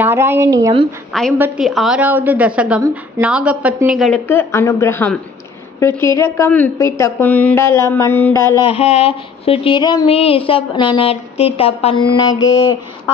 நாராயணியம் 56வது தசகம். நாகபத்னிகளுக்கு அனுகிரகம். रुचिरकम्पितकुण्डलमण्डलः शुचिरमीशनर्तितपन्नगे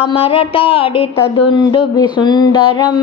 अमरताडितदुन्दुभिसुन्दरं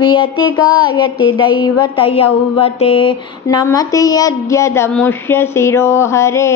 वियति गायति दैवतयौवते नमति यद्यदमुष्य शिरोहरे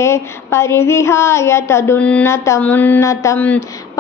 परिविहाय तदुन्नतमुन्नतं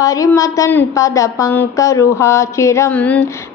परिमतन् पदपङ्करुहाचिरं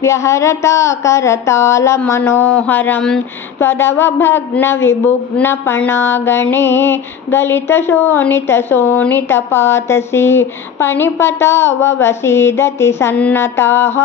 व्यहरता करतालमनोहरं त्वदवभग्नविभुग्नपणागणे गलितशोणितशोणितपातसि पणिपताववसीदति सन्नताः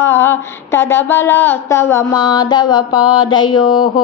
तदबलास्तव माधवपादयोः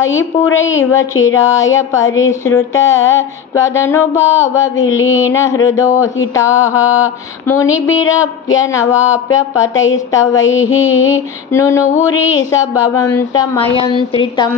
अयि पुरैव चिराय परिसृत त्वदनुभावविलीनहृदोहिताः मुनिभिरप्यनवाप्यपतैस्तवैः नुनुवुरीसभवन्तमयन्त्रितं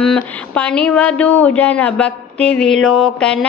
पणिवधूजनभक्तिविलोकन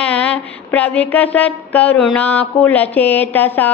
प्रविकसत्करुणाकुलचेतसा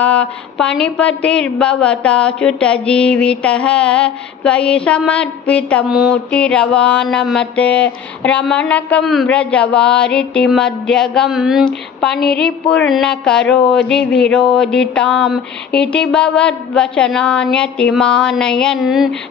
पणिपतिर्भवताच्युतजीवितः त्वयि समर्पितमूर्तिरवानमत् रमणकं व्रजवारितिमध्यगं पणिरिपुर्नकरोति विरोधिताम् इति भवद्वचनान्यतिमानयन्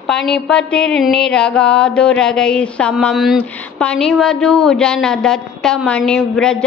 पणिपतिर्निरगादुरगैः समं पणिवधूजनदत्तमणिव्रज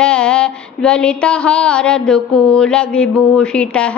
ज्वलितहारदुकूलविभूषितः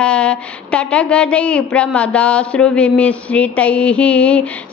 तटगदैः प्रमदाश्रुविमिश्रितैः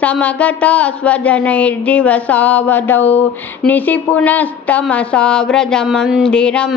समगता स्वजनैर्दिवसावधौ निशिपुनस्तमसा व्रजमन्दिरं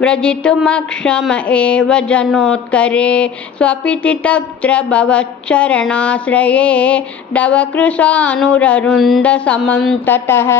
व्रजितुमक्षम एव जनोत्करे स्वपिति तत्र भवच्चरणाश्रये दवकृशानुररुन्धसमं ततः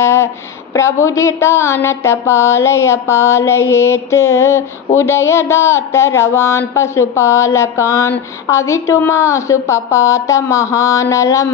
प्रबुदितानत पालय पालयेत् उदयदातरवान् पशुपालकान् अवितुमासु पपात महानलं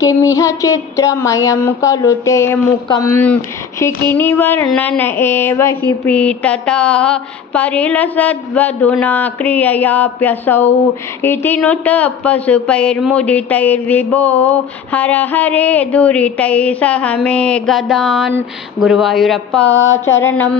किमिह चित्रमयं खलु ते मुखं शिखिनिवर्णन एव हि पीतता परिलसद्वधुना क्रिययाप्यसौ इति नुत पशुपैर्मुदितैर्विभो हर हरे दुरितैः सह मे गदान् गुरुवायूरप्पा चरणं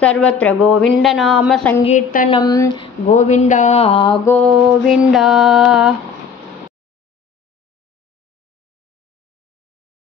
सर्वत्र गोविन्दनाम संकीर्तनं गोविन्दा गोविन्दा।